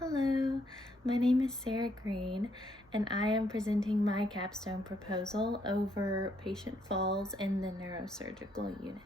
Hello, my name is Sarah Green, and I am presenting my capstone proposal over patient falls in the neurosurgical unit.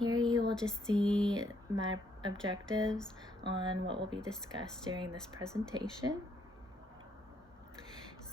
Here you will just see my objectives on what will be discussed during this presentation.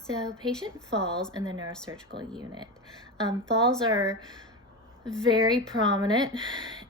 So, patient falls in the neurosurgical unit. Falls are very prominent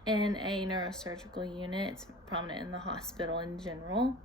in a neurosurgical unit. It's prominent in the hospital in general.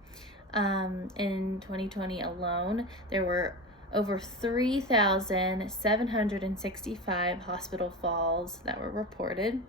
In 2020 alone, there were over 3,765 hospital falls that were reported,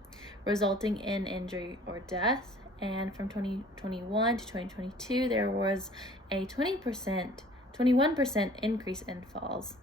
resulting in injury or death. And from 2021 to 2022, there was a 21% increase in falls.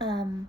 Let's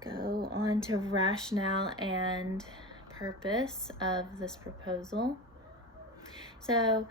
go on to rationale and purpose of this proposal. So,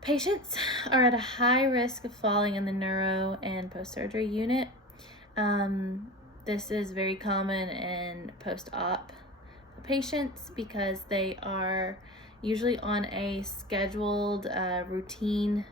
patients are at a high risk of falling in the neuro and post-surgery unit. This is very common in post-op patients because they are usually on a scheduled routine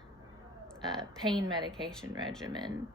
pain medication regimen.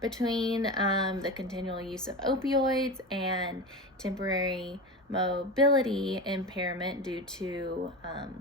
Between the continual use of opioids and temporary mobility impairment due to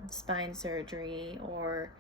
spine surgery or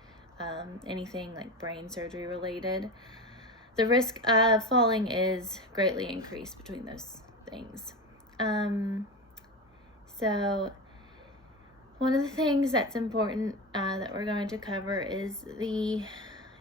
anything like brain surgery related, the risk of falling is greatly increased between those things. So one of the things that's important that we're going to cover is the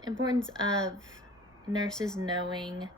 importance of nurses knowing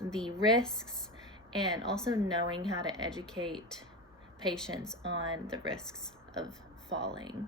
the risks and also knowing how to educate patients on the risks of falling.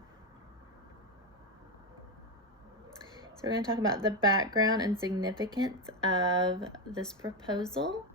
So we're going to talk about the background and significance of this proposal.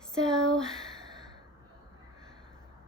So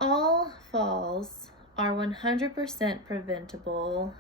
all falls are 100% preventable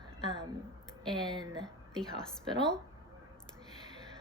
in the hospital.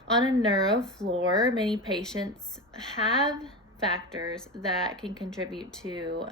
On a neuro floor, many patients have factors that can contribute to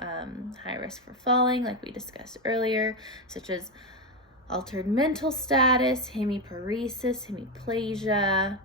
high risk for falling, like we discussed earlier, such as altered mental status, hemiparesis, hemiplegia,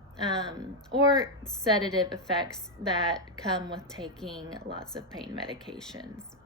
or sedative effects that come with taking lots of pain medications.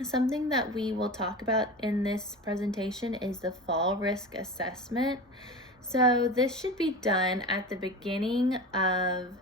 Something that we will talk about in this presentation is the fall risk assessment. So this should be done at the beginning of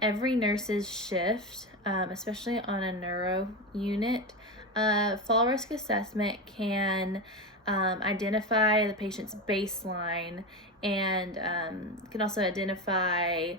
every nurse's shift, especially on a neuro unit. Fall risk assessment can identify the patient's baseline and can also identify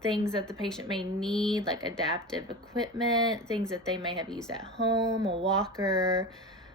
things that the patient may need, like adaptive equipment, things that they may have used at home, a walker,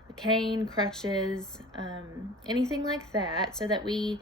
a cane, crutches, anything like that, so that we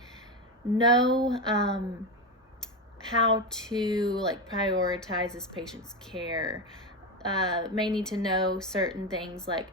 know how to prioritize this patient's care. May need to know certain things like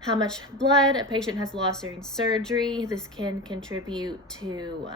how much blood a patient has lost during surgery. This can contribute to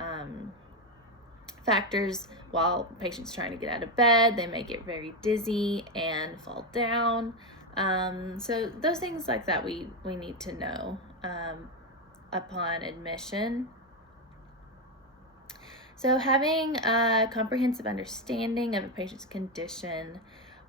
factors while the patient's trying to get out of bed. They may get very dizzy and fall down. So those things like that we need to know upon admission. So having a comprehensive understanding of a patient's condition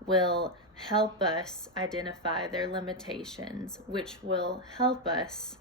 will help us identify their limitations, which will help us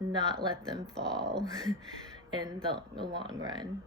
not let them fall in the long run.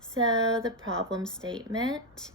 So the problem statement: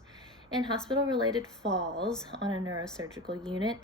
in hospital-related falls on a neurosurgical unit,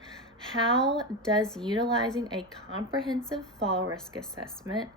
how does utilizing a comprehensive fall risk assessment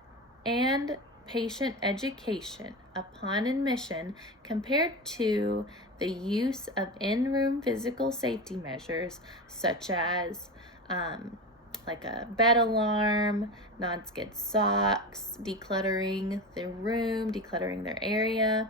and patient education upon admission compared to the use of in-room physical safety measures such as like a bed alarm, non-skid socks, decluttering the room, decluttering their area?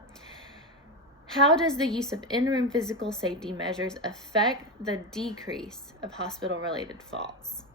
How does the use of in-room physical safety measures affect the decrease of hospital-related falls?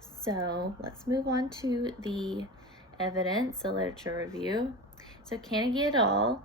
So let's move on to the evidence, the literature review. So Carnegie et al.,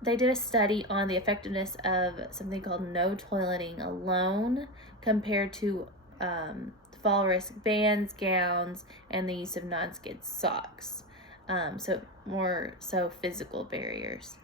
they did a study on the effectiveness of something called no toileting alone compared to fall risk bands, gowns, and the use of non-skid socks. So more so physical barriers.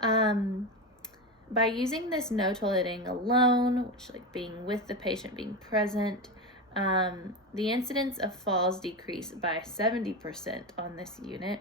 By using this no toileting alone, which like being with the patient, being present, the incidence of falls decreased by 70% on this unit.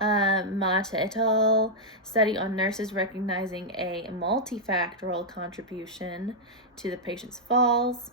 Mata et al. Study on nurses recognizing a multifactorial contribution to the patient's falls.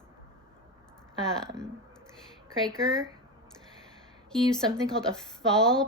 Craker, he used something called a fall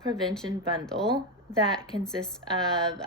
prevention bundle that consists of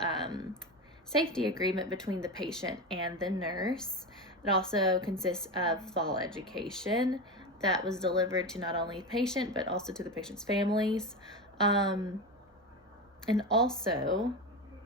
safety agreement between the patient and the nurse. It also consists of fall education that was delivered to not only the patient but also to the patient's families. And also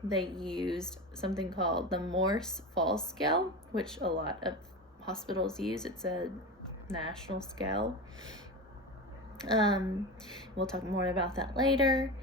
they used something called the Morse Fall Scale, which a lot of hospitals use. It's a national scale. We'll talk more about that later.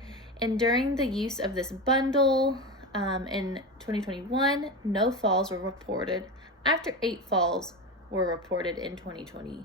And during the use of this bundle in 2021, no falls were reported after 8 falls were reported in 2020.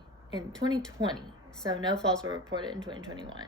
So no falls were reported in 2021,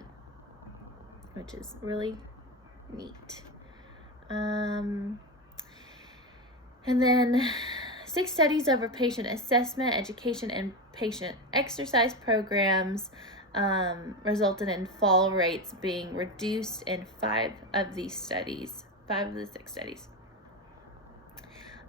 which is really neat. And then 6 studies over patient assessment, education, and patient exercise programs resulted in fall rates being reduced in 5 of the 6 studies.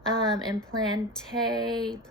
And Plant, I'm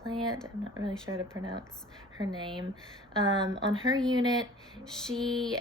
not really sure how to pronounce her name. On her unit, she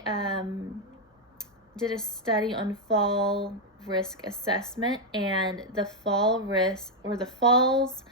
did a study on fall risk assessment, and the fall risk or the falls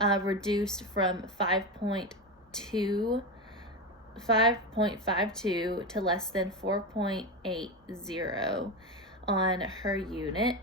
reduced from 5.52 to less than 4.80 on her unit.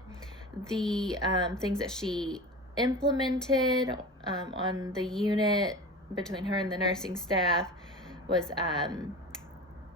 The things that she implemented on the unit between her and the nursing staff was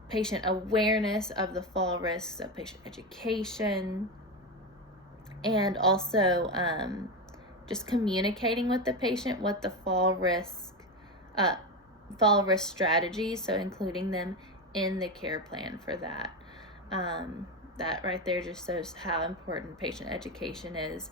patient awareness of the fall risks, of patient education, and also just communicating with the patient what the fall risk strategies, so including them in the care plan for that. That right there just shows how important patient education is,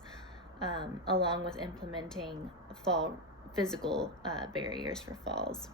along with implementing fall physical barriers for falls.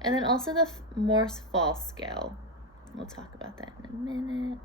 And then also the Morse Fall Scale. We'll talk about that in a minute.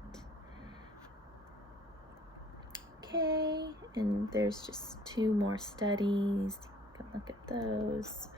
Okay, and there's just 2 more studies. You can look at those.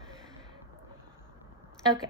Okay,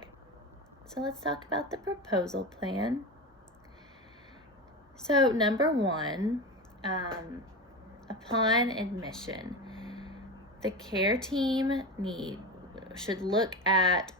so let's talk about the proposal plan. So number 1, upon admission, the care team should look at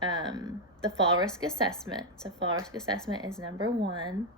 the fall risk assessment. So fall risk assessment is number 1.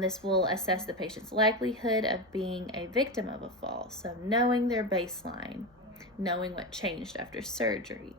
This will assess the patient's likelihood of being a victim of a fall. So knowing their baseline, knowing what changed after surgery.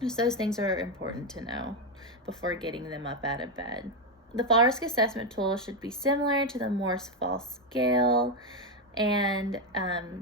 Just those things are important to know before getting them up out of bed. The fall risk assessment tool should be similar to the Morse Fall Scale, and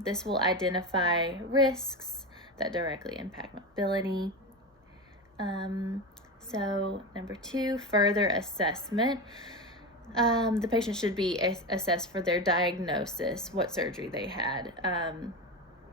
this will identify risks that directly impact mobility. So number 2, further assessment. The patient should be assessed for their diagnosis, what surgery they had,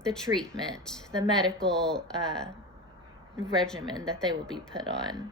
the treatment, the medical regimen that they will be put on,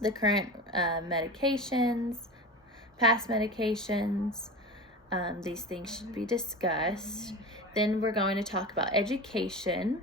the current medications, past medications. These things should be discussed. Then we're going to talk about education.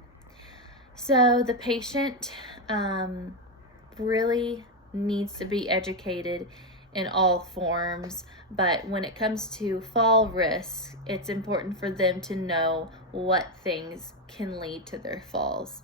So the patient really needs to be educated in all forms, but when it comes to fall risk, it's important for them to know what things can lead to their falls.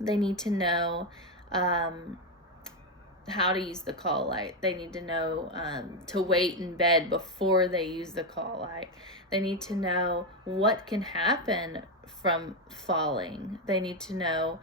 They need to know how to use the call light. They need to know to wait in bed before they use the call light. They need to know what can happen from falling. They need to know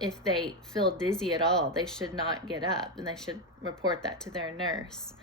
if they feel dizzy at all, they should not get up, and they should report that to their nurse.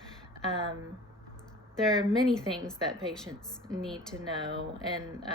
There are many things that patients need to know and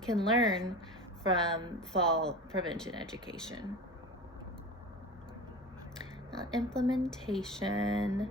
can learn from fall prevention education. Implementation.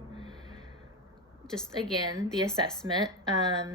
Just again, the assessment,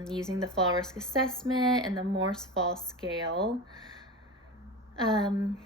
using the fall risk assessment and the Morse fall scale. And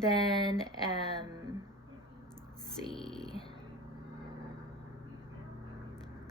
then, let's see,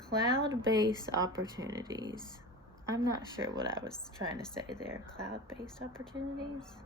cloud-based opportunities. I'm not sure what I was trying to say there. Cloud-based opportunities?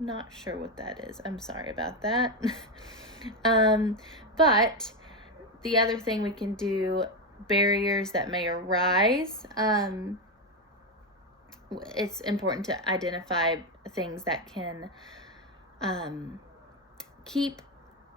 Not sure what that is. I'm sorry about that. But the other thing we can do, barriers that may arise. It's important to identify things that can keep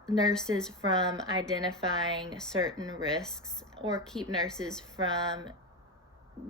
nurses from identifying certain risks, or keep nurses from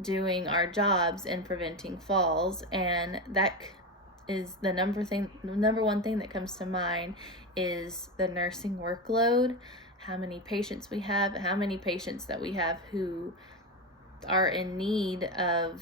doing our jobs in preventing falls. And that is the number one thing that comes to mind is the nursing workload. How many patients we have, how many patients that we have who are in need of,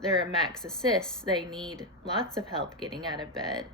they're a max assist. They need lots of help getting out of bed.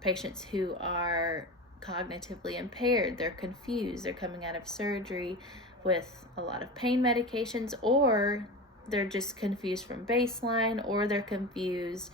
Patients who are cognitively impaired, they're confused, they're coming out of surgery with a lot of pain medications, or they're just confused from baseline, or they're confused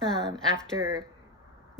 after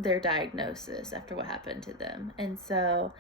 their diagnosis, after what happened to them. And so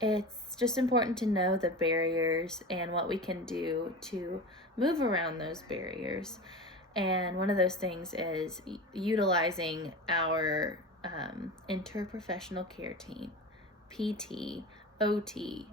it's just important to know the barriers and what we can do to move around those barriers. And one of those things is utilizing our interprofessional care team, PT, OT,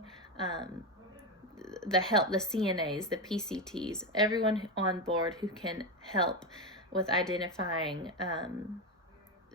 the CNAs, the PCTs, everyone on board who can help with identifying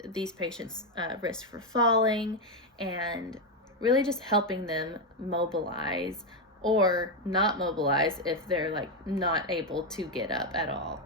these patients' risk for falling, and really just helping them mobilize or not mobilize if they're not able to get up at all.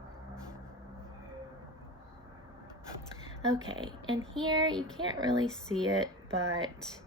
Okay, and here you can't really see it, but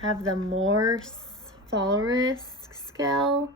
have the Morse fall risk scale,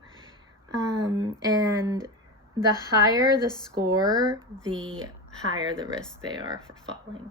and the higher the score, the higher the risk they are for falling.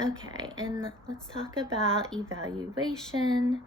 Okay, and let's talk about evaluation.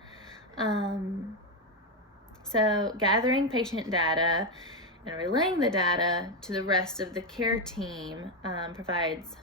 So gathering patient data and relaying the data to the rest of the care team provides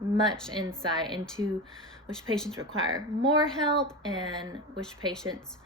much insight into which patients require more help and which patients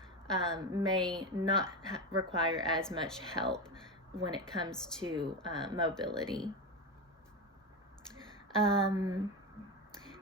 may not require as much help when it comes to mobility.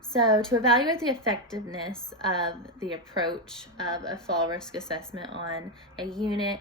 So to evaluate the effectiveness of the approach of a fall risk assessment on a unit,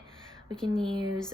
we can use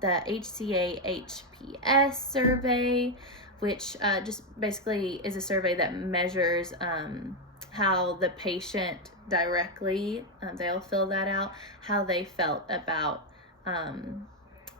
the HCA-HPS survey, which just basically is a survey that measures how the patient directly, they'll fill that out, how they felt about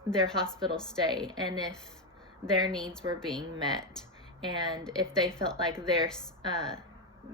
their hospital stay and if their needs were being met, and if they felt like there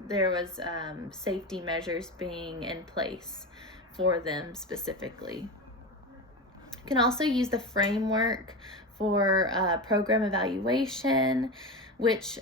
was safety measures being in place for them specifically. You can also use the framework for program evaluation, which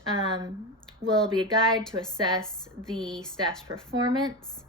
will be a guide to assess the staff's performance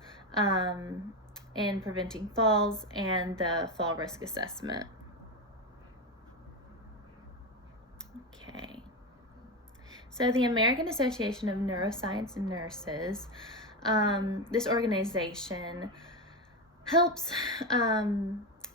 in preventing falls and the fall risk assessment. Okay. So the American Association of Neuroscience and Nurses, this organization helps,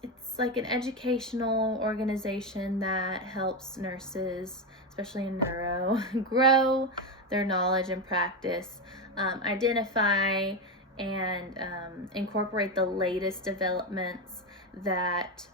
it's like an educational organization that helps nurses, especially in neuro, grow their knowledge and practice, identify and incorporate the latest developments that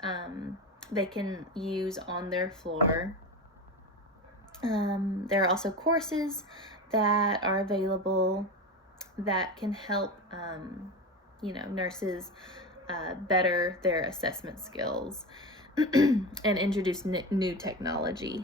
they can use on their floor. There are also courses that are available that can help nurses better their assessment skills and introduce new technology.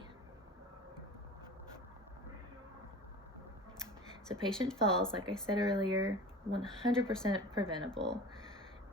So patient falls, like I said earlier, 100% preventable.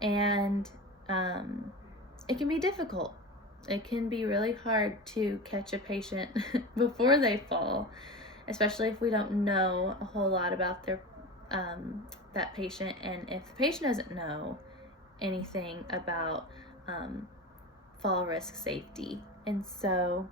And it can be difficult. It can be really hard to catch a patient before they fall, especially if we don't know a whole lot about that patient, and if the patient doesn't know anything about fall risk safety. And so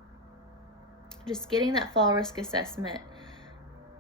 just getting that fall risk assessment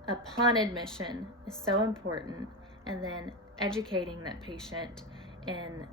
upon admission is so important, and then educating that patient in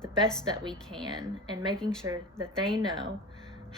the best that we can and making sure that they know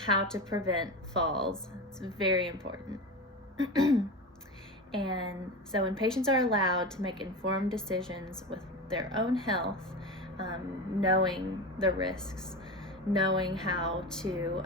how to prevent falls. It's very important. And so when patients are allowed to make informed decisions with their own health, knowing the risks, knowing how to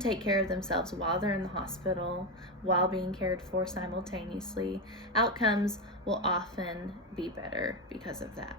take care of themselves while they're in the hospital, while being cared for simultaneously, outcomes will often be better because of that.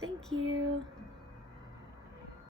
Thank you.